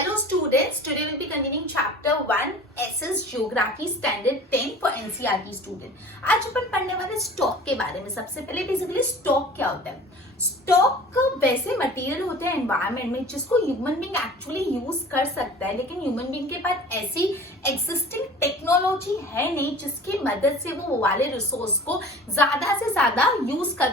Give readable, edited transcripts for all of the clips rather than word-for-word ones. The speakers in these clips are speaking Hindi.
Hello students, today we'll be continuing chapter 1 SS Geography Standard 10 for NCERT student. आज अपन पढ़ने वाले स्टॉक के बारे में। सबसे पहले बेसिकली स्टॉक क्या होता है। स्टॉक वैसे मटेरियल होते हैं एनवायरनमेंट में जिसको ह्यूमन बीइंग एक्चुअली यूज कर सकता है, लेकिन ह्यूमन बीइंग के पास ऐसी एग्जिस्टिंग टेक्नोलॉजी है नहीं जिसकी मदद से वो वाले रिसोर्स को ज्यादा से ज्यादा यूज कर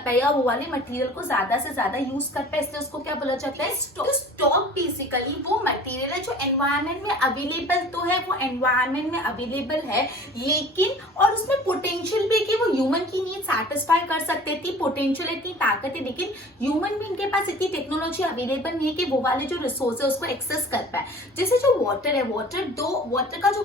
पाए या वो वाले मटेरियल को ज्यादा से ज्यादा यूज कर पाए, इसलिए उसको क्या बोला जाता है, स्टॉक। स्टॉक बेसिकली वो मटेरियल है जो एनवायरनमेंट में अवेलेबल तो है, वो एनवायरनमेंट में अवेलेबल है, लेकिन और उसमें पोटेंशियल भी कि वो ह्यूमन की नीड सेटिस्फाई कर सकते थी, पोटेंशियल इतनी ताकत है, लेकिन ह्यूमन बीइंग के पास इतनी टेक्नोलॉजी अवेलेबल नहीं है कि वो वाले जो रिसोर्स है उसको एक्सेस कर पाए। जैसे जो वाटर है, वाटर का जो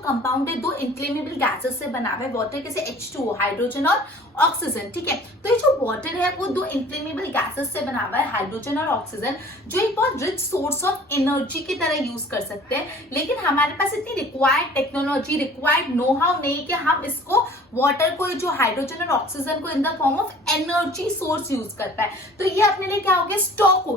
कंपाउंड है दो इनफ्लेमेबल गैसेस से बना हुआ है। वाटर कैसे H2O, हाइड्रोजन और ऑक्सीजन, ठीक है। तो ये जो वाटर है वो दो इनफ्लेमेबल गैसेस से बना हुआ है, हाइड्रोजन और ऑक्सीजन, जो एक बहुत रिच सोर्स ऑफ एनर्जी की तरह यूज कर सकते हैं, लेकिन हमारे पास इतनी required technology, required know how नहीं कि हम इसको वाटर को, जो हाइड्रोजन और ऑक्सीजन को in the form of energy source use कर पाए। तो ये अपने लिए क्या हो गया, स्टॉक हो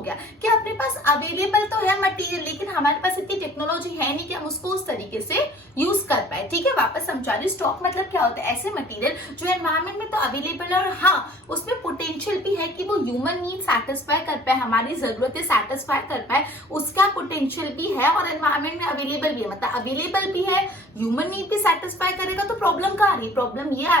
गया कि अपने पास अवेलेबल तो है मटेरियल, लेकिन हमारे पास इतनी टेक्नोलॉजी है नहीं कि हम उसको उस तरीके से यूज कर पाए, ठीक है। वापस समझा रही, स्टॉक मतलब क्या होता है, ऐसे मटेरियल जो एनवायरनमेंट में तो अवेलेबल है और हाँ उसमें पोटेंशियल भी है कि वो ह्यूमन नीड सेटिस्फाई कर पाए, हमारी जरूरतें सेटिस्फाई कर पाए, उसका पोटेंशियल भी है और एनवायरनमेंट में अवेलेबल भी है, मतलब अवेलेबल भी है, ह्यूमन नीड भी सेटिस्फाई करेगा। तो प्रॉब्लम कहाँ आ रही है, प्रॉब्लम ये आ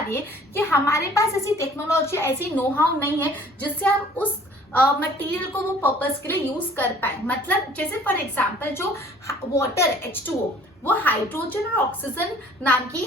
रही है कि हमारे पास ऐसी टेक्नोलॉजी, ऐसी नो हाउ नहीं है जिससे हम उस मटेरियल को वो पर्पस के लिए यूज कर पाए। मतलब जैसे फॉर एग्जांपल जो वाटर H2O वो हाइड्रोजन और ऑक्सीजन नाम की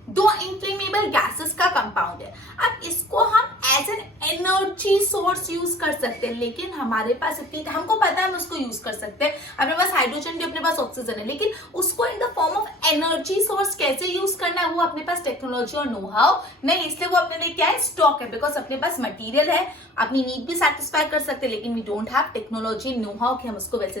दो इनफ्लेमेबल गैसेस का कंपाउंड है। अब इसको हम as an energy source use कर सकते हैं, लेकिन हमारे पास इतनी, हमको पता है हम उसको यूज कर सकते हैं, अपने पास हाइड्रोजन भी, अपने पास ऑक्सीजन है, लेकिन उसको in the form of energy source कैसे यूज करना है वो अपने पास टेक्नोलॉजी और नो हाउ नहीं, इसलिए वो अपने लिए क्या है, स्टॉक है। बिकॉज अपने पास मटीरियल है, अपनी नीड भी सेटिस्फाई कर सकते हैं, लेकिन we don't have technology know how कि हम उसको वैसे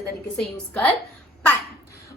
तरीके से यूज कर पाए।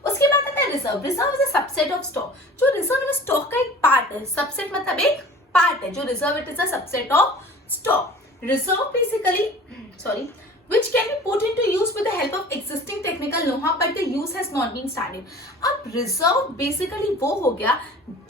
उसके बाद आता है reserve. Reserve is a subset of stock. जो रिजर्व है स्टॉक का एक पार्ट है, सबसेट मतलब एक पार्ट है, जो reserve it is a subset of stock. Reserve basically which can be put into use with the help of existing technical know-how but the use has not been started। अब रिजर्व बेसिकली वो हो गया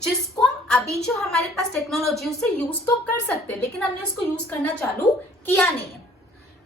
जिसको हम अभी जो हमारे पास टेक्नोलॉजी उससे यूज तो कर सकते हैं, लेकिन हमने उसको यूज करना चालू किया नहीं है।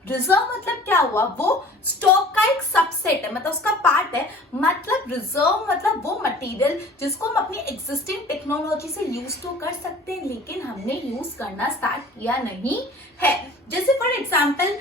रिजर्व मतलब क्या हुआ, वो स्टॉक का एक सबसेट है, मतलब उसका पार्ट है। मतलब रिजर्व मतलब वो मटेरियल जिसको हम अपनी एग्जिस्टिंग टेक्नोलॉजी से यूज तो कर सकते हैं, लेकिन हमने यूज करना स्टार्ट किया नहीं है। जैसे फॉर एग्जांपल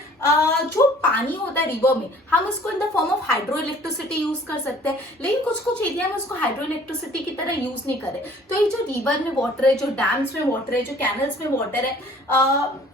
जो पानी होता है रिवर में, हम उसको in the form of hydro electricity use कर सकते हैं, लेकिन कुछ कुछ एरिया में उसको हाइड्रो इलेक्ट्रिसिटी की तरह यूज नहीं करे। तो ये जो रिवर में वाटर है, जो डैम्स में वाटर है, जो कैनल्स में वाटर है,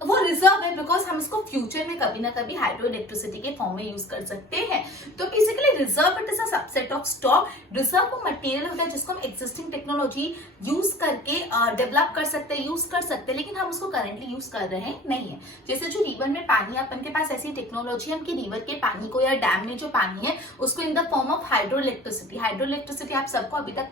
वो रिजर्व है, बिकॉज हम इसको फ्यूचर में कभी ना कभी हाइड्रो इलेक्ट्रिसिटी के फॉर्म में यूज कर सकते हैं। तो basically reserve it is a subset of stock. Reserve वो मटेरियल होता है जिसको हम एक्जिस्टिंग टेक्नोलॉजी यूज करके डेवलप कर सकते हैं, यूज कर सकते हैं, लेकिन हम उसको करंटली यूज कर रहे नहीं है। जैसे जो रिवर में पानी है, अपन के पास ऐसी टेक्नोलॉजी है कि रिवर के पानी को या डैम में जो पानी है उसको in the form of hydro electricity, hydro electricity आप सबको अभी तक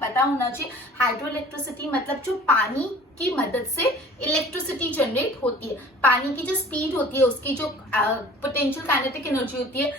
पता होना चाहिए। हाइड्रो इलेक्ट्रिसिटी मतलब जो पानी की मदद से इलेक्ट्रिसिटी जनरेट होती है, पानी की जो स्पीड होती है, उसकी जो पोटेंशियल काइनेटिक एनर्जी होती है,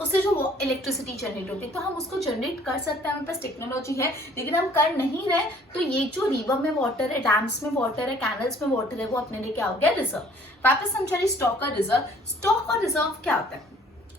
उससे जो वो इलेक्ट्रिसिटी जनरेट होती है, तो हम उसको जनरेट कर सकते हैं, हमारे पास टेक्नोलॉजी है, लेकिन हम कर नहीं रहे। तो ये जो रिवर में वाटर है, डैम्स में वाटर है, कैनल्स में वाटर है, वो अपने लिए क्या हो गया, रिजर्व। वापस समझा रही स्टॉक और रिजर्व। स्टॉक और रिजर्व क्या होता है,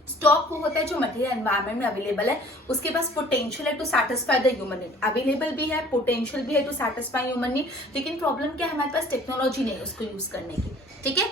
स्टॉक वो होता है जो मटेरियल एनवायरनमेंट में अवेलेबल है, उसके पास पोटेंशियल है to satisfy the human need, available भी है, पोटेंशियल भी है टू सैटिस्फाई ह्यूमन नीड, लेकिन प्रॉब्लम क्या है, हमारे पास टेक्नोलॉजी नहीं है उसको यूज करने की, ठीक है।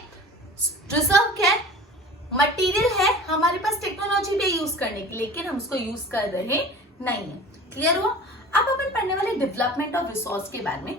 रिजर्व क्या है, मटेरियल है, हमारे पास टेक्नोलॉजी भी है यूज करने की, लेकिन हम उसको यूज कर रहे नहीं है। क्लियर हुआ। अब अपन पढ़ने वाले डेवलपमेंट ऑफ रिसोर्स के बारे में।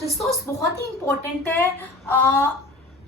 रिसोर्स बहुत ही इंपॉर्टेंट है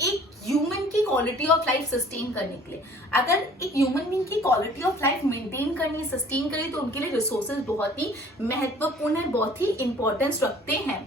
एक ह्यूमन की क्वालिटी ऑफ लाइफ सस्टेन करने के लिए। अगर एक ह्यूमन बीइंग की क्वालिटी ऑफ लाइफ मेंटेन करनी है, सस्टेन करनी, तो उनके लिए रिसोर्सेज बहुत ही महत्वपूर्ण है, बहुत ही इंपॉर्टेंस रखते हैं।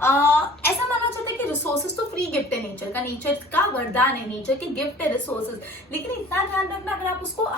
ऐसा माना जाता है कि रिसोर्सेज तो फ्री गिफ्ट है नेचर का, नेचर का वरदान है, नेचर के गिफ्ट है रिसोर्सेज, लेकिन इतना ध्यान रखना अगर आप उसको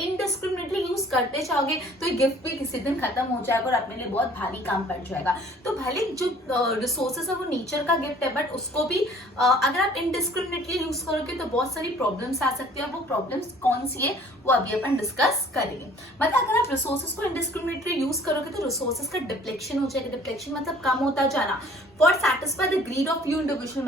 इनडिस्क्रिमिनेटली यूज करते जाओगे तो गिफ्ट भी किसी दिन खत्म हो जाएगा और अपने लिए बहुत भारी काम पड़ जाएगा। तो भले जो रिसोर्सेस है वो नेचर का गिफ्ट है, बट उसको भी अगर आप इनडिस्क्रिमिनेटली यूज करोगे तो बहुत सारी प्रॉब्लम्स आ सकती है, और वो प्रॉब्लम्स कौन सी है वो अभी अपन डिस्कस करेंगे। मतलब अगर आप रिसोर्सेस को इनडिस्क्रिमिनेटली यूज करोगे तो रिसोर्सेस का डिप्लेक्शन हो जाएगा। डिप्लेक्शन मतलब कम होता जाना। For satisfy the greed of you individual,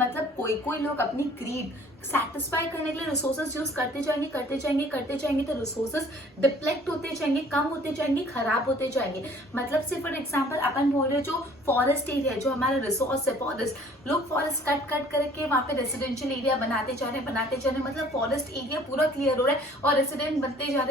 मतलब कोई लोग अपनी ग्रीड सेटिस्फाई करने के लिए रिसोर्सेज यूज करते जाएंगे तो रिसोर्सेज डिप्लेक्ट होते जाएंगे, कम होते जाएंगे, खराब होते जाएंगे। मतलब से फॉर एग्जांपल अपन बोल रहे जो फॉरेस्ट एरिया है, जो हमारा रिसोर्स है फॉरेस्ट, लोग फॉरेस्ट कट करके वहां पे रेसिडेंशियल एरिया बनाते जा रहे हैं, मतलब फॉरेस्ट एरिया पूरा क्लियर हो रहा है और रेसिडेंट बनते जा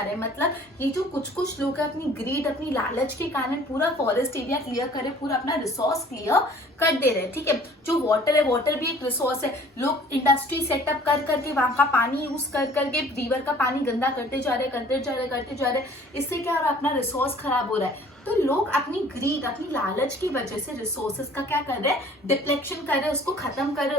रहे हैं। मतलब ये जो कुछ लोग हैं अपनी ग्रीड, अपनी लालच के कारण पूरा फॉरेस्ट एरिया क्लियर करे, पूरा अपना रिसोर्स क्लियर कर दे रहे हैं। ठीक है, जो वाटर है, वाटर भी एक रिसोर्स है। लोग इंडस्ट्री सेटअप करके वहां का पानी यूज करके रिवर का पानी गंदा करते जा रहे। इससे क्या हो रहा है, अपना रिसोर्स खराब हो रहा है। तो लोग अपनी ग्रीड, अपनी लालच की वजह से रिसोर्सेज का क्या कर रहे हैं, डिप्लेक्शन कर रहे हैं, उसको खत्म कर रहे हैं,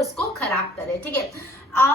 उसको खराब कर रहे हैं। ठीक है,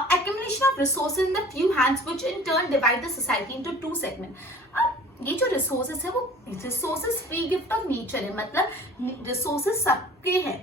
accumulation of resources in the few hands which in turn divide the society into two segments। अब ये जो रिसोर्सेज है वो resources free gift of nature है, मतलब रिसोर्सेज सबके हैं,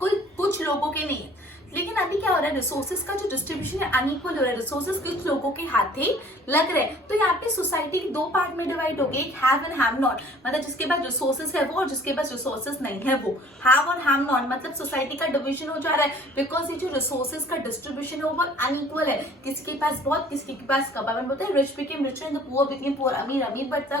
कोई कुछ लोगों के नहीं है। लेकिन अभी क्या हो रहा है, रिसोर्सेज का जो डिस्ट्रीब्यूशन है अनइक्वल हो रहा है, रिसोर्सेज कुछ लोगों के हाथे लग रहे हैं। तो यहाँ पे सोसाइटी दो पार्ट में डिवाइड हो गई, एक हैव एंड हैव नॉट, मतलब जिसके पास रिसोर्सेज है वो और जिसके पास रिसोर्सेज नहीं है वो। हैव और हैव नॉट मतलब सोसाइटी का डिविजन हो जा रहा है, बिकॉज ये जो रिसोर्सेज का डिस्ट्रीब्यूशन है वो अनइक्वल है। किसी के पास बहुत, किसी के पास कम। अपन बोलते हैं rich became richer and the poor became poor, अमीर बढ़ता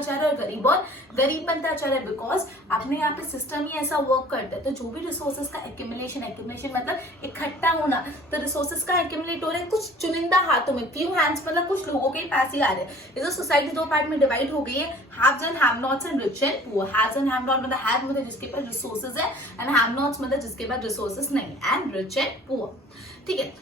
जा रहा है और गरीब बनता जा रहा है, बिकॉज अपने यहाँ पे सिस्टम ही ऐसा वर्क करता है। तो जो भी रिसोर्सेज का एक्यूमुलेशन मतलब इकट्ठा होना, तो रिसोर्सेज का एक्यूमुलेट हो रहा है कुछ चुनिंदा हाथों में, फ्यू हैंड्स, मतलब कुछ लोगों के पास ही आ रहे हैं। इस सोसाइटी दो पार्ट में डिवाइड हो गई है, haves and have nots and rich and poor. Haves and have not मतलब हैव मतलब जिसके पास रिसोर्सेज है, एंड हैव नॉट्स मतलब जिसके पास रिसोर्सेज नहीं, एंड रिच एंड पुअर। ठीक है,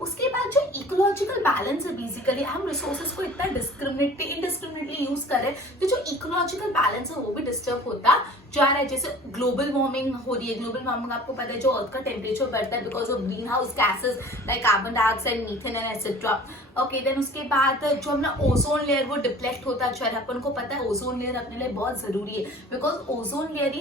उसके बाद जो इकोलॉजिकल बैलेंस है, बेसिकली हम रिसोर्सेज को इतना इनडिस्क्रिमिनेटली यूज कर रहे हैं, तो जो इकोलॉजिकल बैलेंस है वो भी डिस्टर्ब होता जा रहा है। जैसे ग्लोबल वार्मिंग हो रही है, ग्लोबल वार्मिंग आपको पता है, जो अर्थ का टेम्परेचर बढ़ता है because of greenhouse gases like carbon dioxide, methane and et cetera. Okay, then उसके बाद जो अपना ओजोन लेयर वो डिप्लेक्ट होता जा रहा है। अपन को पता है ओजोन लेयर अपने लिए बहुत जरूरी है, बिकॉज ओजोन लेयर ही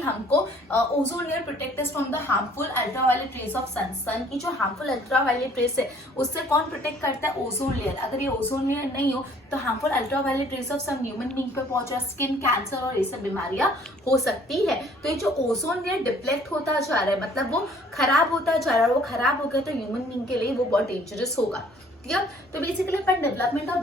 हमको ozone layer protect us from the harmful ultraviolet rays of sun की जो हार्मफुल अल्ट्रावायलेट रेज है उससे कौन प्रोटेक्ट करता है, ओजोन लेयर। अगर ये ओजोन लेयर नहीं हो तो harmful ultraviolet rays of sun human being पे पहुंच रहा, स्किन कैंसर और ये सब बीमारियां हो सकती है। तो ये जो ओजोन लेयर डिप्लेक्ट होता जा रहा है, मतलब वो खराब होता जा रहा है, वो खराब हो गया तो ह्यूमन बीइंग के लिए वो बहुत डेंजरस होगा। ठीक है, तो basically upon development of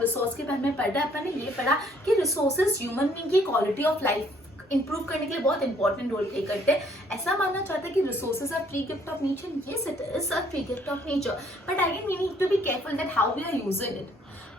resource के बारे में पढ़ रहे हैं। अपन ने ये पढ़ा कि रिसोर्सेज ह्यूमन बीइंग की क्वालिटी ऑफ लाइफ इंप्रूव करने के लिए बहुत इंपॉर्टेंट रोल प्ले करते हैं। ऐसा मानना चाहता है कि resources are free gift of nature, yes it is a free gift of nature, but again we need to be careful that how we are using it.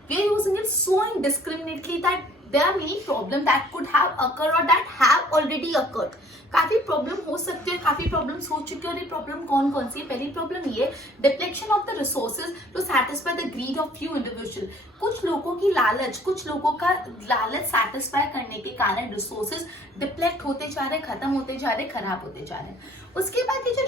We are using it so indiscriminately that there are many problems that could have occurred or that have already occurred। काफी प्रॉब्लम हो सकती है, काफी प्रॉब्लम्स हो चुकी है। और ये प्रॉब्लम कौन सी है? पहली प्रॉब्लम ये, depletion of the resources to satisfy the greed of few individual. कुछ लोगों की लालच, कुछ लोगों का लालच सैटिस्फाई करने के कारण रिसोर्सेज डिप्लेक्ट होते जा रहे, खत्म होते जा रहे, खराब होते जा रहे। उसके बाद ये जो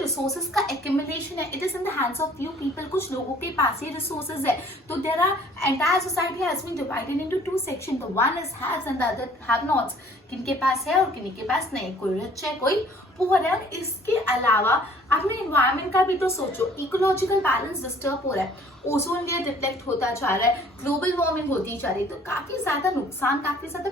रिसोर्सेज का एक्यूमुलेशन है, it is in the hands of few people. कुछ लोगों के पास ही रिसोर्सेज है, तो there are entire society has been divided into two section, the one is haves and the other have nots. किनके पास है और किनके पास नहीं, कोई रिच है कोई पुअर है। इसके अलावा अपने एनवायरमेंट का भी तो सोचो, इकोलॉजिकल बैलेंस डिस्टर्ब हो रहा है, ओजोन लेयर डिप्लेक्ट होता जा रहा है, ग्लोबल वार्मिंग होती जा रही है। तो काफी ज्यादा नुकसान, काफी ज्यादा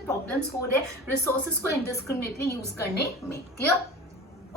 प्रॉब्लम्स हो रहे हैं रिसोर्सेज को इंडिस्क्रिमिनेटली यूज करने में। क्लियर?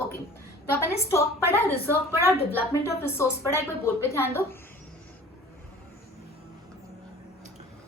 ओके, तो अपन ने स्टॉक पढ़ा, रिजर्व पढ़ा, डेवलपमेंट ऑफ रिसोर्स पढ़ा। एक बार बोर्ड पे ध्यान दो।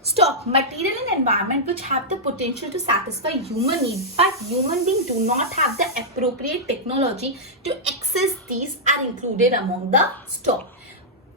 Stock, material and environment which have the potential to satisfy human needs, but human beings do not have the appropriate technology to access these are included among the stock.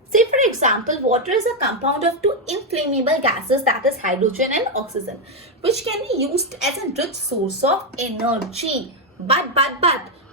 Say for example, water is a compound of two inflammable gases, that is hydrogen and oxygen, which can be used as a rich source of energy. But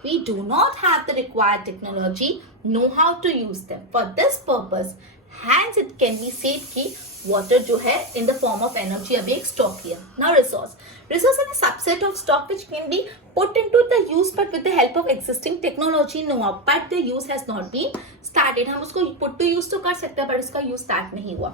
we do not have the required technology, know how to use them. For this purpose, hence it can be said कि water जो है in the form of energy अभी एक stock किया। Now resource is a subset of stock which can be put into the use but with the help of existing technology know-how, but the use has not been started। हम उसको put to use तो कर सकते हैं but उसका use start नहीं हुआ।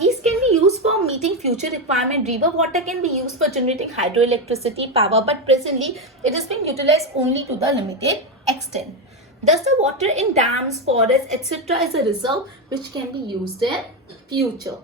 These can be used for meeting future requirement. River water can be used for generating hydroelectricity power, but presently it is being utilized only to the limited extent. Thus, the water in dams, forests, etc. is a reserve which can be used in future.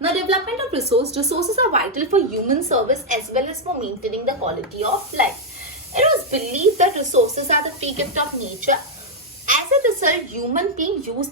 Now, development of resources are vital for human service as well as for maintaining the quality of life. It was believed that resources are the free gift of nature. As a result, human beings use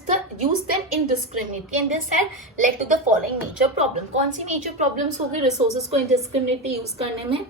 them indiscriminately, and this had led to the following major problem. कौन सी major problems होगी resources को indiscriminately use करने में?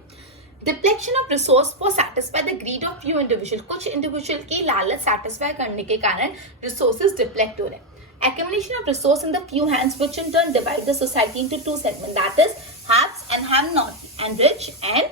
Depletion of resource for satisfy the greed of few individual. कुछ individual की लालच satisfy करने के कारण resources deplete हो रहे हैं. Accumulation of resource in the few hands, which in turn divide the society into two segments, that is haves and have-not, and rich and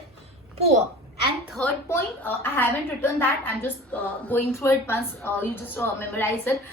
poor. And third point, I haven't written that. I'm just going through it once. You just memorize it.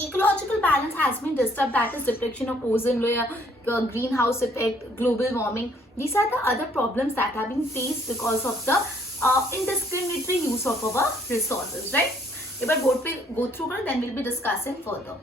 Ecological balance has been disturbed. That is depletion of ozone layer, greenhouse effect, global warming. These are the other problems that are being faced because of the indiscriminate use of our resources, right? If I go through it, then we'll be discussing further.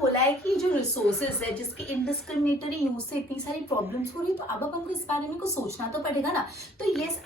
बोला है कि जो रिसोर्सेज है जिसके इंडिस्क्रिमिनेटरी यूज से इतनी सारी प्रॉब्लम्स हो रही है, तो अब अपन को इस बारे में कुछ सोचना तो पड़ेगा ना. तो यस,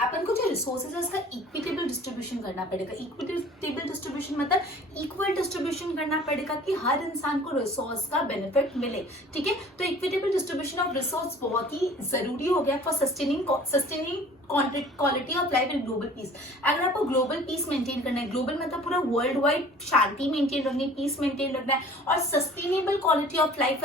अपन को जो रिसोर्सेज है उसका इक्विटेबल डिस्ट्रीब्यूशन करना पड़ेगा. इक्विटेबल डिस्ट्रीब्यूशन मतलब इक्वल डिस्ट्रीब्यूशन करना पड़ेगा कि हर इंसान को रिसोर्स का बेनिफिट मिले. ठीक है, तो इक्विटेबल डिस्ट्रीब्यूशन ऑफ रिसोर्स बहुत ही जरूरी हो गया for sustaining quality of life in global piece. अगर आपको ग्लोबल पीस मेंटेन करना है, ग्लोबल मतलब पूरा वर्ल्ड वाइड शांति मेंटेन रखनी है, पीस मेंटेन रखना है और सस्टेनेबल क्वालिटी ऑफ लाइफ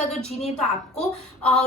अगर जीनी है, तो आपको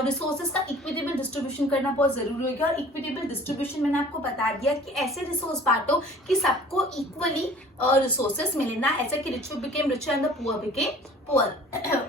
रिसोर्सेज का इक्विटेबल डिस्ट्रीब्यूशन करना बहुत जरूरी होगा. और इक्विटेबल डिस्ट्रीब्यूशन मैंने आपको बता दिया कि ऐसे रिसोर्स बांटो कि सबको इक्वली रिसोर्सेज मिले, ना ऐसा कि rich became richer and the poor became poor.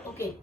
Okay,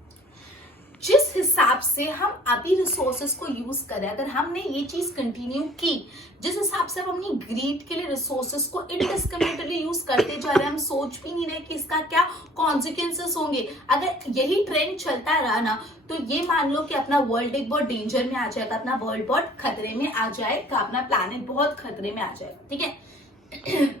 जिस हिसाब से हम अभी रिसोर्सेज को यूज करें, अगर हमने ये चीज कंटिन्यू की, जिस हिसाब से हम अपनी ग्रीड के लिए रिसोर्सेज को इनडिस्क्रिमिनेटली यूज करते जा रहे हैं, हम सोच भी नहीं रहे कि इसका क्या कॉन्सिक्वेंसेस होंगे. अगर यही ट्रेंड चलता रहा ना, तो ये मान लो कि अपना वर्ल्ड एक बहुत डेंजर में आ जाएगा, अपना वर्ल्ड बहुत खतरे में आ जाएगा, अपना प्लैनेट बहुत खतरे में आ जाएगा. ठीक है,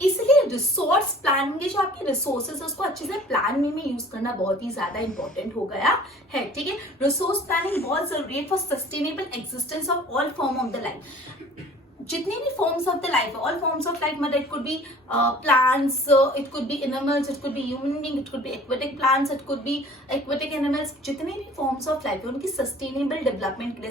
इसलिए रिसोर्स प्लानिंग, जो आपके रिसोर्सेज उसको अच्छे से प्लान में यूज करना बहुत ही ज्यादा इंपॉर्टेंट हो गया है. ठीक है, रिसोर्स प्लानिंग बहुत जरूरी है for sustainable existence of all form of the life. जितने भी forms of the life, all forms of life मतलब it could be plants, it could be animals, it could be human being, it could be aquatic plants, it could be aquatic animals. जितने भी फॉर्म्स ऑफ लाइफ है उनकी सस्टेनेबल डेवलपमेंट के लिए,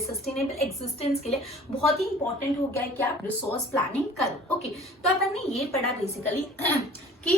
सस्टेनेबल एक्सिस्टेंस के लिए बहुत ही इंपॉर्टेंट हो गया है कि आप रिसोर्स प्लानिंग करो. ओके, तो अपन ने ये पढ़ा बेसिकली कि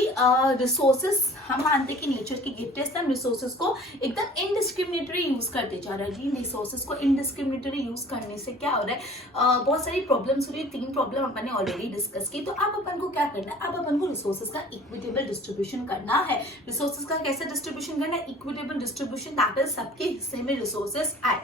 रिसोर्सेस हम मानते हैं कि नेचर की गिफ्ट है, हम रिसोर्सेस को एकदम इनडिस्क्रिमिनेटरी यूज करते जा रहे हैं. जी, रिसोर्सेस को इनडिस्क्रिमिनेटरी यूज करने से क्या हो रहा है, बहुत सारी प्रॉब्लम्स हो रही है. 3 प्रॉब्लम अपन ने ऑलरेडी डिस्कस की. तो अब अपन को क्या करना है, अब अपन को रिसोर्सेस का इक्विटेबल डिस्ट्रीब्यूशन करना है. रिसोर्सेस का कैसे डिस्ट्रीब्यूशन करना है, इक्विटेबल डिस्ट्रीब्यूशन, ताकि सबके हिस्से में रिसोर्सेस आए.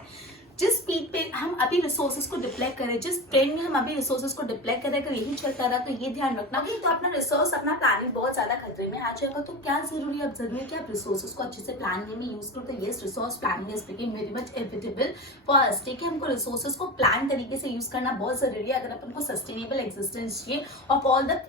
जिस स्पीड पे हम अभी रिसोर्सेज को डिप्लॉय करें, जिस ट्रेंड में हम अभी रिसोर्सेज को डिप्लॉय करें, अगर यही चलता रहा तो ये ध्यान रखना कि तो अपना रिसोर्स, अपना प्लानिंग बहुत ज्यादा खतरे में आ जाएगा. तो क्या जरूरी है, अब जरूरी है कि आप रिसोर्सेज को अच्छे से प्लानिंग में यूज करो. तो ये resource planning is become very much inevitable for us. ठीक है, हमको रिसोर्सेज को प्लान तरीके से यूज करना बहुत जरूरी है. अगर अपन को सस्टेनेबल एक्सिस्टेंस चाहिए of all the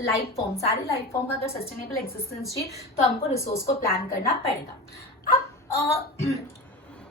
life form, सारे लाइफ फॉर्म का अगर सस्टेनेबल एक्सिस्टेंस चाहिए तो हमको रिसोर्स को प्लान करना पड़ेगा. अब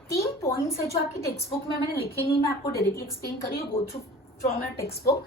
3 पॉइंट्स है जो आपकी टेक्स्ट बुक में मैंने लिखे नहीं, मैं आपको डायरेक्टली एक्सप्लेन करी, go through from your text book.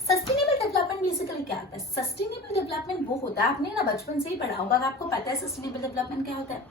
Sustainable development basically क्या होता है? सस्टेनेबल डेवलपमेंट वो होता है, आपने ना बचपन से ही पढ़ा होगा, आपको पता है सस्टेनेबल डेवलपमेंट क्या होता है.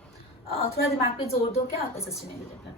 थोड़ा दिमाग पे जोर दो, क्या होता है सस्टेनेबल डेवलपमेंट?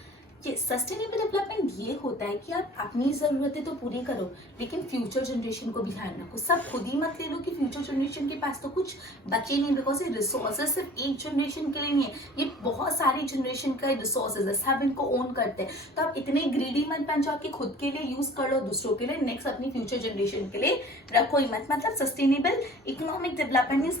ये सस्टेनेबल डेवलपमेंट ये होता है कि आप अपनी जरूरतें तो पूरी करो, लेकिन फ्यूचर जनरेशन को भी ध्यान रखो. सब खुद ही मत ले लो कि फ्यूचर जनरेशन के पास तो कुछ बचे नहीं, बिकॉज ये रिसोर्सेज सिर्फ एक जनरेशन के लिए नहीं है, ये बहुत सारी जनरेशन का रिसोर्सेज है, सब इनको ओन करते हैं. तो आप इतने ग्रीडी मत बन जाओ कि खुद के लिए यूज कर लो, दूसरों के लिए, नेक्स्ट अपनी फ्यूचर जनरेशन के लिए रखो ही मत. मतलब sustainable economic development is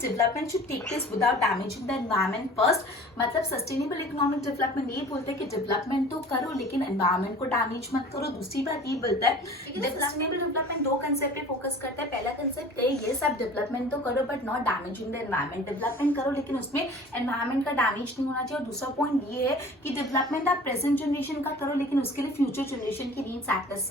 development should take place without damaging the environment first. मतलब सस्टेनेबल इकोनॉमिक डेवलपमेंट ये बोलते हैं कि डेवलपमेंट तो करो लेकिन एनवायरमेंट को डैमेज मत करो। दूसरी बात ये बोलता है सस्टेनेबल डेवलपमेंट दो कंसेप्ट पे फोकस करता है। पहला कंसेप्ट है ये सब डेवलपमेंट तो करो but not damaging the environment. Development करो लेकिन उसमें एनवायरमेंट का डैमेज नहीं होना चाहिए। और दूसरा पॉइंट ये है कि डेवलपमेंट आप प्रेजेंट जनरेशन का करो लेकिन उसके लिए फ्यूचर जनरेशन की नीड्स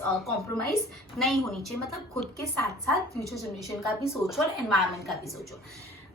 कॉम्प्रोमाइज नहीं होनी चाहिए। मतलब खुद के साथ साथ फ्यूचर जनरेशन का भी सोचो और एनवायरमेंट का भी सोचो।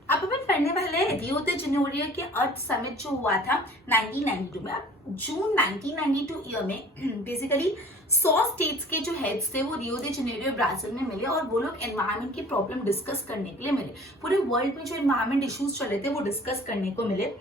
अब अपन पढ़ने वाले हैं रियो दे जेनेरियो के अर्थ समिट जो हुआ था 1992 में। अब जून 1992 ईयर में बेसिकली 100 स्टेट्स के जो हेड्स थे वो रियो दे जेनेरियो ब्राजील में मिले और वो लोग एनवायरमेंट की प्रॉब्लम डिस्कस करने के लिए मिले। पूरे वर्ल्ड में जो एनवायरमेंट इश्यूज चल रहे थे वो डिस्कस करने को मिले।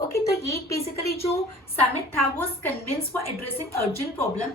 ओके, तो ये बेसिकली जो समिट था वो convince for addressing urgent problem.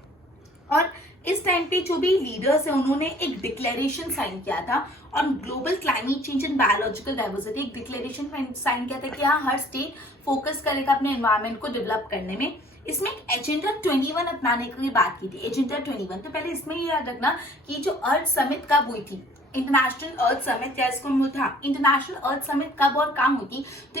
और इस टाइम पे जो भी लीडर्स है उन्होंने एक डिक्लेरेशन साइन किया था और global climate change and biological diversity, एक डिक्लेरेशन साइन किया था कि हाँ हर स्टेट फोकस करेगा अपने एनवायरमेंट को डेवलप करने में। इसमें एजेंडा 21 अपनाने की बात की थी। एजेंडा 21 तो पहले इसमें ये याद रखना कि जो अर्थ समिट कब हुई थी, इंटरनेशनल अर्थ समिट या इसको मूल था इंटरनेशनल अर्थ समिट कब और कहाँ हुई थी। तो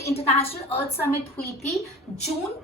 इंटरनेशनल अर्थ समिट हुई थी जून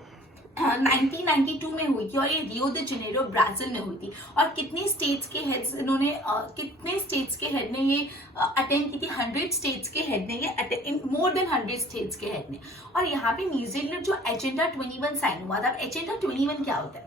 1992 में हुई थी और ये रियो दे जेनेरियो ब्राजील में हुई थी। और कितने स्टेट्स के हेड्स इन्होंने कितने स्टेट्स के हेड ने ये अटेंड की थी? 100 स्टेट्स के हेड ने ये मोर देन 100 स्टेट्स के हेड ने। और यहाँ पे न्यूजीलैंड जो एजेंडा 21 साइन हुआ था। एजेंडा 21 क्या होता है?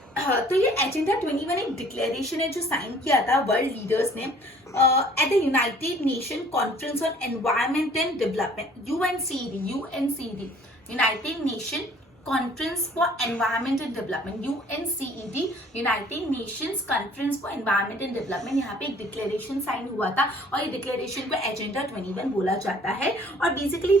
तो ये एजेंडा 21 एक डिक्लेरेशन है जो साइन किया था वर्ल्ड लीडर्स ने at the United Nation conference on environment and development, UNCED, United Nation conference for environment and development, UNCED, United Nations conference for environment and development. यहाँ पे एक डिक्लेरेशन साइन हुआ था और ये डिक्लेरेशन को एजेंडा 21 बोला जाता है। और बेसिकली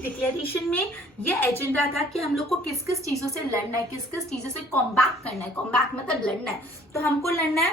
डिक्लेरेशन में ये एजेंडा था कि हम लोग को किस किस चीजों से लड़ना है, किस किस चीजों से कॉम्बैट करना है। कॉम्बैट मतलब लड़ना है, तो हमको लड़ना है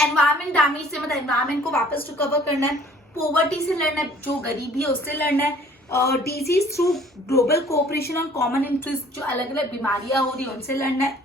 एनवायरमेंट डैमेज से, मतलब एनवायरमेंट को वापस रिकवर करना है। पोवर्टी से लड़ना है, जो गरीबी है उससे लड़ना है। डिजीज थ्रू ग्लोबल कोऑपरेशन और कॉमन इंटरेस्ट, जो अलग अलग बीमारियां हो रही है उनसे लड़ना है।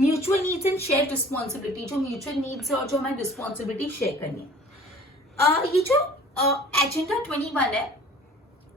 Mutual needs and share responsibility, जो म्यूचुअल नीड्स है और जो हमारी रिस्पॉन्सिबिलिटी शेयर करनी है। ये जो एजेंडा 21 है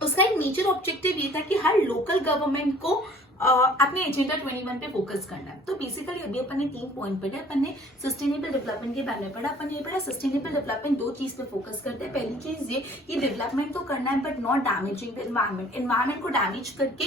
उसका एक मेजर ऑब्जेक्टिव ये था कि हर लोकल गवर्नमेंट को अपने एजेंडा 21 पे फोकस करना है। तो बेसिकली अभी अपन ने 3 पॉइंट पढ़े। अपन ने सस्टेनेबल डेवलपमेंट के बारे में पढ़ा। अपन ये पढ़ा सस्टेनेबल डेवलपमेंट 2 चीज पे फोकस करते हैं। पहली चीज ये कि डेवलपमेंट तो करना है but not damaging the environment. Environment को डैमेज करके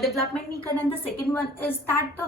डेवलपमेंट नहीं करना है। The second one is that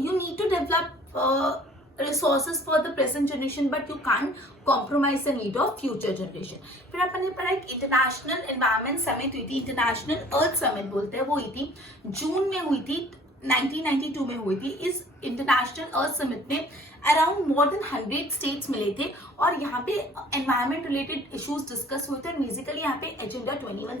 you need to develop resources for the present generation but you can't compromise the need of future generation। फिर अपन ने पढ़ा एक इंटरनेशनल एनवायरमेंट समिट हुई थी, इंटरनेशनल अर्थ समिट बोलते हैं, वो हुई थी जून में हुई थी, 1992 में हुई थी। इस इंटरनेशनल अर्थ समिट में अराउंड मोर देन 100 स्टेट्स मिले थे और यहाँ पे एनवायरमेंट रिलेटेड इश्यूज डिस्कस हुए थे। और बेसिकली यहाँ पे एजेंडा 21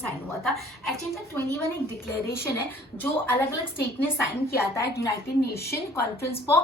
साइन हुआ था। एजेंडा 21 एक डिक्लेरेशन है जो अलग अलग स्टेट ने साइन किया था United Nation conference for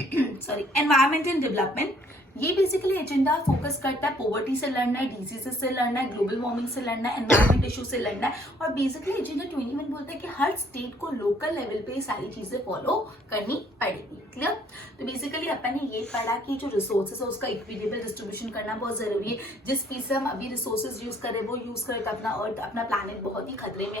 environment and development. ये बेसिकली एजेंडा फोकस करता है पॉवर्टी से लड़ना है, डिजीजेस से लड़ना है, ग्लोबल वार्मिंग से लड़ना है, एनवायरमेंट इशू से लड़ना है। और बेसिकली एजेंडा 21 बोलता है कि हर स्टेट को लोकल लेवल पे ये सारी चीजें फॉलो करनी पड़ेगी। क्लियर? तो बेसिकली अपन ने ये पढ़ा कि जो रिसोर्सेज है उसका इक्विटेबल डिस्ट्रीब्यूशन करना बहुत जरूरी है। जिस पीस से हम अभी रिसोर्सेज यूज करें वो यूज करें तो अपना अर्थ, अपना प्लानिट बहुत ही खतरे में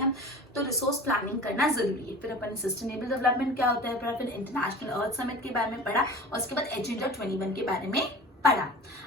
है, तो रिसोर्स प्लानिंग करना जरूरी है। फिर अपन ने सस्टेनेबल डेवलपमेंट क्या होता है, फिर इंटरनेशनल अर्थ समिट के बारे में पढ़ा और उसके बाद एजेंडा 21 के बारे में पढ़ा।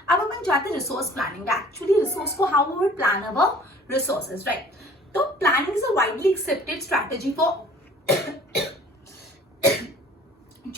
अब अपन जाते हैं रिसोर्स प्लानिंग। एक्चुअली रिसोर्स को how we plan our resources, right? तो planning is a widely accepted strategy for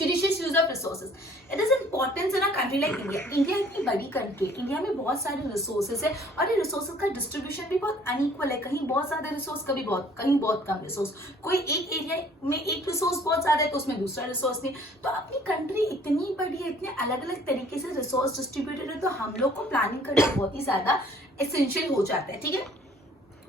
judicious use of resources. It is important in a country like India. India इतनी बड़ी कंट्री है, इंडिया में बहुत सारे रिसोर्सेज है और ये रिसोर्सेज का डिस्ट्रीब्यूशन भी बहुत अनइक्वल है। कहीं बहुत ज्यादा रिसोर्स, कहीं बहुत कम रिसोर्स। कोई एक एरिया में एक रिसोर्स बहुत ज्यादा है तो उसमें दूसरा रिसोर्स नहीं। तो अपनी कंट्री इतनी बड़ी है, इतने अलग अलग तरीके से रिसोर्स डिस्ट्रीब्यूटेड है, तो हम लोग को प्लानिंग करना बहुत ही ज्यादा एसेंशियल हो जाता है। ठीक है,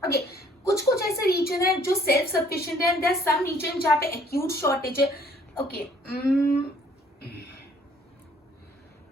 ओके। कुछ ऐसे रीजन है जो सेल्फ सफिशिएंट है, देयर सम रीजन जहाँ पे एक्यूट शॉर्टेज है। ओके,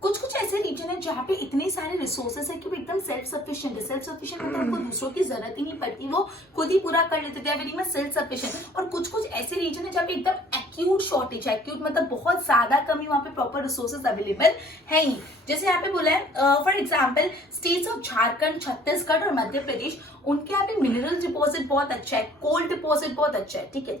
कुछ ऐसे रीजन है जहाँ पे इतने सारे रिसोर्सेस है कि वो एकदम सेल्फ सफिशिएंट है। सेल्फ सफिशिएंट मतलब उनको दूसरों की जरूरत ही नहीं पड़ती, वो खुद ही पूरा कर लेते हैं, वेरी मच सेल्फ सफिशिएंट। और कुछ ऐसे रीजन है जहाँ पे एकदम एक्यूट शॉर्टेज है। एक्यूट मतलब बहुत ज्यादा कमी, वहां पे प्रॉपर रिसोर्सेज अवेलेबल है ही। जैसे यहाँ पे बोला है for example states of Jharkhand, Chhattisgarh और मध्य प्रदेश, उनके यहाँ पे मिनरल डिपॉजिट बहुत अच्छा है, कोल डिपॉजिट बहुत अच्छा है, ठीक है।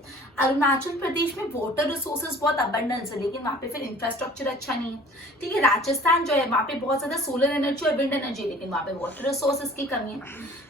अरुणाचल प्रदेश में वाटर रिसोर्सेज बहुत अबंडेंस है, लेकिन वहां पे फिर इंफ्रास्ट्रक्चर अच्छा नहीं है, ठीक है। राजस्थान जो है वहां पे बहुत ज्यादा सोलर एनर्जी और विंड एनर्जी, लेकिन वहां पे वाटर रिसोर्सेज की कमी है।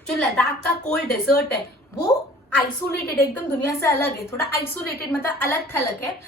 जो लद्दाख का कोल्ड डेजर्ट है वो आइसोलेटेड, एकदम दुनिया से अलग है, थोड़ा आइसोलेटेड मतलब अलग थलग है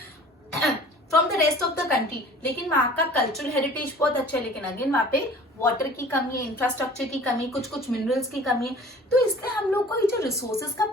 from the rest of the country, लेकिन वहां का कल्चरल हेरिटेज बहुत अच्छा है, लेकिन अगेन वहां पे वाटर की कमी है, इंफ्रास्ट्रक्चर की कमी, कुछ कुछ मिनरल्स की कमी है। तो इसलिए हम लोग को ये जो रिसोर्सेज का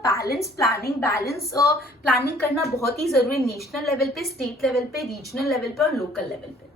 प्लानिंग करना बहुत ही जरूरी है, नेशनल लेवल पे, स्टेट लेवल पे, रीजनल लेवल पे और लोकल लेवल पे।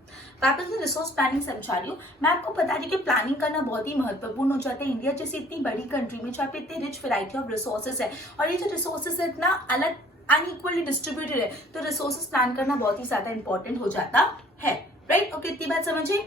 वापस मैं रिसोर्स प्लानिंग समझा रही हूँ। मैं आपको बता दी कि प्लानिंग करना बहुत ही महत्वपूर्ण हो जाता है इंडिया जैसी इतनी बड़ी कंट्री में, जहाँ पे इतनी रिच वैरायटी ऑफ रिसोर्सेज है, और ये जो रिसोर्सेज है इतना अलग अनइक्वली डिस्ट्रीब्यूटेड है, तो रिसोर्सेज प्लान करना बहुत ही ज्यादा इंपॉर्टेंट हो जाता है, राइट। ओके, इतनी बात समझे।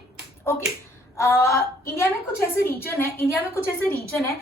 ओके, इंडिया में कुछ ऐसे रीजन है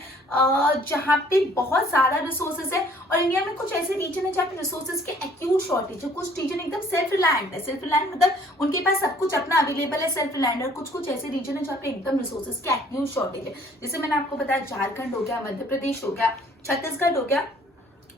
जहाँ पे बहुत ज्यादा रिसोर्सेज है, और इंडिया में कुछ ऐसे रीजन है जहाँ पे रिसोर्सेज के एक्यूट शॉर्टेज है। कुछ रीजन एकदम सेल्फ रिलायंट है, सेल्फ रिलायंट मतलब उनके पास सब कुछ अपना अवेलेबल है, सेल्फ रिलायंट। और कुछ कुछ ऐसे रीजन है जहाँ पे एकदम रिसोर्सेज के एक्यूट शॉर्टेज है। जैसे मैंने आपको बताया झारखंड हो गया, मध्य प्रदेश हो गया, छत्तीसगढ़ हो गया,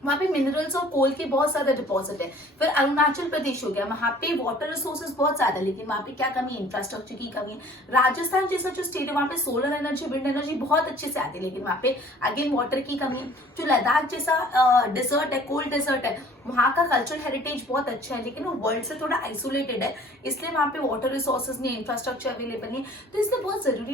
वहां पे मिनरल्स और कोल के बहुत ज्यादा डिपॉजिट है। फिर अरुणाचल प्रदेश हो गया, वहां पे वाटर रिसोर्सेज बहुत ज्यादा, लेकिन वहां पे क्या कमी है, इंफ्रास्ट्रक्चर की कमी है। राजस्थान जैसा जो स्टेट है वहां पे सोलर एनर्जी, विंड एनर्जी बहुत अच्छे से आती है, लेकिन वहां पे अगेन वाटर की कमी है। जो लद्दाख जैसा डेजर्ट है, कोल्ड डेजर्ट है, वहां का कल्चरल हेरिटेज बहुत अच्छा है, लेकिन वो वर्ल्ड से थोड़ा आइसोलेटेड है, इसलिए वहां पे वाटर रिसोर्सेज नहीं, इंफ्रास्ट्रक्चर अवेलेबल नहीं। तो इसलिए बहुत जरूरी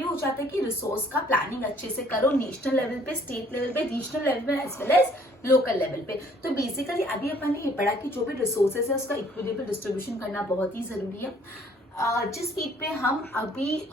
हो जाता है कि रिसोर्स का प्लानिंग अच्छे से करो, नेशनल लेवल पे, स्टेट लेवल पे, रीजनल लेवल पे as well as local level पे। तो बेसिकली अभी अपन ने ये पढ़ा कि जो भी रिसोर्सेज है उसका इक्विटेबल डिस्ट्रीब्यूशन करना बहुत ही जरूरी है। जिस स्पीड पे हम अभी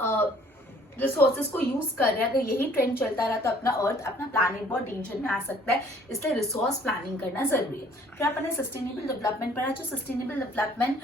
रिसोर्सेज को यूज कर रहे हैं, अगर यही ट्रेंड चलता रहा तो अपना अर्थ, अपना प्लानिट बहुत डेंजर में आ सकता है, इसलिए रिसोर्स प्लानिंग करना जरूरी है। फिर अपन ने सस्टेनेबल डेवलपमेंट पढ़ा। जो सस्टेनेबल डेवलपमेंट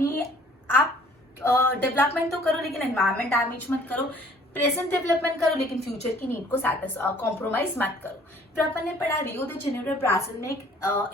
में आप डेवलपमेंट तो करो लेकिन एनवायरमेंट डैमेज मत करो, प्रेजेंट डेवलपमेंट करो लेकिन फ्यूचर की नीड को कॉम्प्रोमाइज मत करो। फिर अपन ने पढ़ा रियो द जेनेरो ब्राजील में एक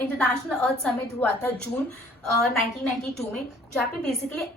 इंटरनेशनल अर्थ समिट हुआ था जून 1992 में, जहाँ पे बेसिकली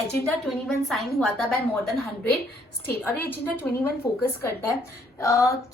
एजेंडा 21 साइन हुआ था बाय मोर देन 100 स्टेट। और ये एजेंडा 21 फोकस करता है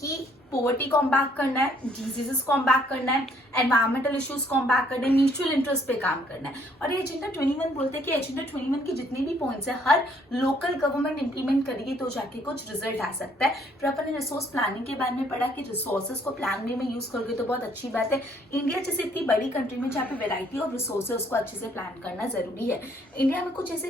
कि पॉवर्टी कॉम्बैट करना है, डिजीजेस कॉम्बैट करना है, एनवायरमेंटल इश्यूज कॉम्बैट करना है, म्यूचुअल इंटरेस्ट पे काम करना है। और ये एजेंडा 21 बोलते हैं कि एजेंडा 21 के जितने भी पॉइंट्स है हर लोकल गवर्नमेंट इंप्लीमेंट करेगी तो जाके कुछ रिजल्ट आ सकता है। फिर अपन ने रिसोर्स प्लानिंग के बारे में पढ़ा कि रिसोर्सेज को प्लान वे में यूज करोगे तो बहुत अच्छी बात है। इंडिया जैसे इतनी बड़ी कंट्री में जहाँ पे वेराइटी ऑफ रिसोर्स है उसको अच्छे से प्लान करना जरूरी है। इंडिया में कुछ ऐसे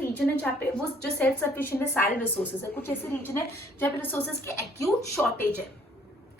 रीजन है जहाँ पे वो जो सेल्फ सफिशिएंट है सारे रिसोर्सेज है, कुछ ऐसे रीजन है जहाँ पे रिसोर्सेज की एक्यूट शॉर्टेज है।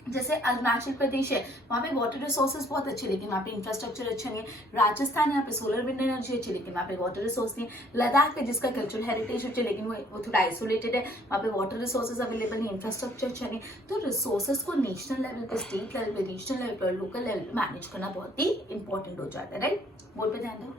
जैसे अरुणाचल प्रदेश है, वहाँ पे वाटर रिसोर्सेज बहुत अच्छे, लेकिन वहाँ पे इंफ्रास्ट्रक्चर अच्छा नहीं है। राजस्थान यहाँ पे सोलर विंड एनर्जी अच्छी, लेकिन वहाँ पे वाटर रिसोर्स नहीं है। लद्दाख है जिसका कल्चरल हेरिटेज अच्छे, लेकिन वो थोड़ा आइसोलेटेड है, वहाँ पे वाटर रिसोर्सेज अवेलेबल नहीं, इंफ्रास्ट्रक्चर अच्छा नहीं। तो रिसोर्सेज को नेशनल लेवल पे, स्टेट लेवल पे, रीजनल लेवल पे, लोकल लेवल पे मैनेज करना बहुत ही इंपॉर्टेंट हो जाता है, राइट। बोर्ड पे ध्यान दो।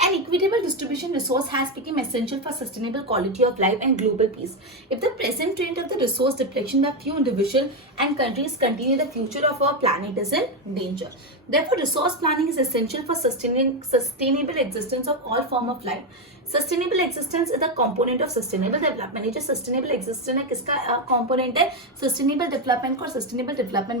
An equitable distribution resource has become essential for sustainable quality of life and global peace. If the present trend of the resource depletion by few individuals and countries continue, the future of our planet is in danger. Therefore, resource planning is essential for sustainable existence of all form of life. Sustainable existence is a component of sustainable development. ये जो sustainable existence है किसका component है? Sustainable development और sustainable development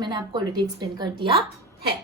मैंने आपको already explain कर दिया है.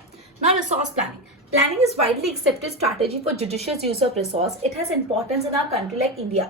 Now, resource planning. Planning is widely accepted strategy for judicious use of resource. It has importance in our country like India,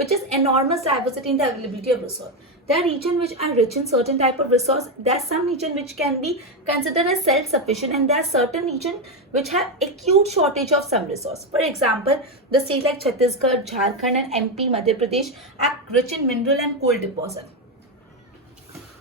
which is enormous diversity in the availability of resource. There are regions which are rich in certain type of resource. There are some regions which can be considered as self-sufficient, and there are certain regions which have acute shortage of some resource. For example, the states like Chhattisgarh, Jharkhand, and MP, Madhya Pradesh are rich in mineral and coal deposit.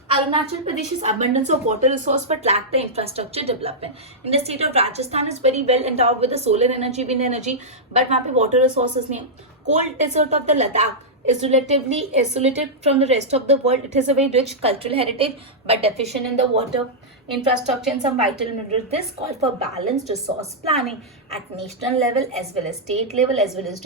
Arunachal Pradesh is abundance of water resource but lack the infrastructure development. In the state of Rajasthan is very well endowed with the solar energy, wind energy, but वहाँ पे water resources नहीं है. Cold desert of the Ladakh is relatively isolated from the rest of the world. It has a very rich cultural heritage but deficient in the water infrastructure and some vital minerals. This calls for balanced resource planning at national level as well as state level as well as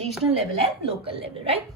regional level and local level, right?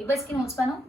एक बार इसकी notes बनाओ.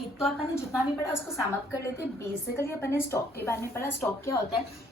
ओके, तो अपन ने जितना भी पढ़ा उसको सम अप कर लेते हैं। बेसिकली अपन ने स्टॉक के बारे में पढ़ा। स्टॉक क्या होता है?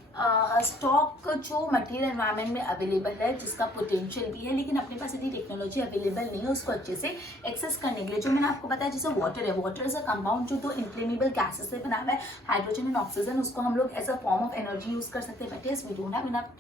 स्टॉक जो मटेरियल एनवायरनमेंट में अवेलेबल है, जिसका पोटेंशियल भी है, लेकिन अपने पास इतनी टेक्नोलॉजी अवेलेबल नहीं है उसको अच्छे से एक्सेस करने के लिए। जो मैंने आपको बताया, जैसे वाटर है, वाटर इज अ कंपाउंड जो दो इनफ्लेमेबल गैसेस से बना हुआ है, हाइड्रोजन एंड ऑक्सीजन। उसको हम लोग as a form of energy use कर सकते हैं, but yes we don't have enough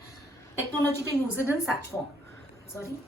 technology to use it in such form. Sorry.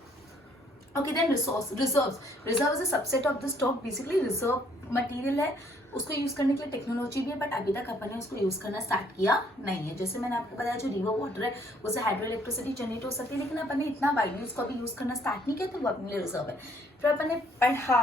Okay, then reserves is a subset of the stock. Basically reserve material है, उसको यूज करने के लिए टेक्नोलॉजी भी है, बट अभी तक अपन ने उसको यूज करना स्टार्ट किया नहीं है। जैसे मैंने आपको बताया, जो रिवर वाटर है उससे हाइड्रो इलेक्ट्रिसिटी जनरेट हो सकती है, लेकिन अपन ने इतना वाइडली उसको अभी यूज करना स्टार्ट नहीं किया, तो वो अपने लिए रिजर्व है। फिर अपन ने पढ़ा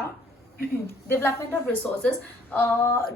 डेवलपमेंट ऑफ रिसोर्सेज।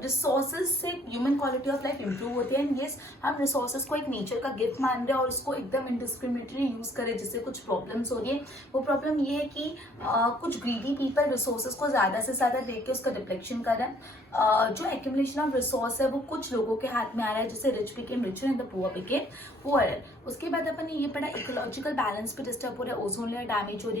रिसोर्सेज से human quality of life improve होती है। एंड येस, हम रिसोर्सेज को एक नेचर का गिफ्ट मान रहे हैं और उसको एकदम इंडिस्क्रिमिनेटली यूज करें, जिससे कुछ प्रॉब्लम्स हो रही है। वो प्रॉब्लम ये है कि कुछ ग्रीडी पीपल रिसोर्सेज को ज़्यादा से ज़्यादा देख के उसका डिप्लेक्शन कर रहे हैं। जो एक्यूमुलेशन ऑफ रिसोर्स है वो कुछ लोगों के हाथ में आ रहा है, जिससे rich became richer and the poor became poorer. उसके बाद अपन ने ये पढ़ा, इकोलॉजिकल बैलेंस पे डिस्टर्ब हो रहा है, ओजोन लेयर डैमेज हो रही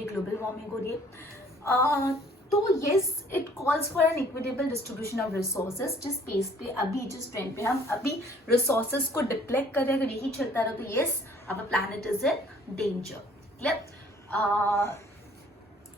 है, ग्लोबल वार्मिंग हो रही है। तो yes, it calls for an equitable distribution of resources. जिस पेस पे अभी, जिस ट्रेंड पे हम अभी रिसोर्सेज को डिप्लेक्ट कर रहे हैं, अगर यही चलता रहा तो yes, our planet is in danger. Clear?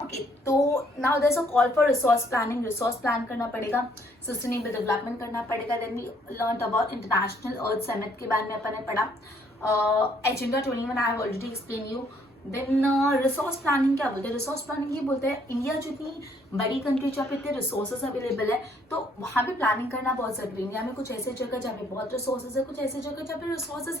Okay, तो now there is a call for resource planning. Resource plan करना पड़ेगा, सस्टेनेबल डेवलपमेंट करना पड़ेगा। Then we learn about international earth summit के बारे में अपन ने पढ़ा। Agenda 21 I have already explain you. Then resource planning क्या बोलते हैं? रिसोर्स प्लानिंग ये बोलते हैं, इंडिया जो इतनी बड़ी कंट्री जहाँ पे इतने रिसोर्सेज अवेलेबल है, तो वहाँ पे प्लानिंग करना बहुत जरूरी है। इंडिया में कुछ ऐसे जगह जहाँ पे बहुत रिसोर्सेज है, कुछ ऐसे जगह जहाँ पे रिसोर्सेज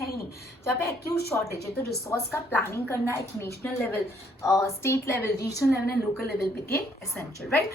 है ही नहीं, जहाँ पे एक्यूट शॉर्टेज है। तो रिसोर्स का प्लानिंग करना एक national level, state level, regional level and local level became essential, right?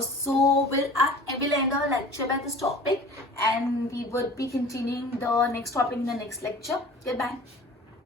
So we'll end our lecture by this topic, and we would be continuing the next topic in the next lecture. Goodbye.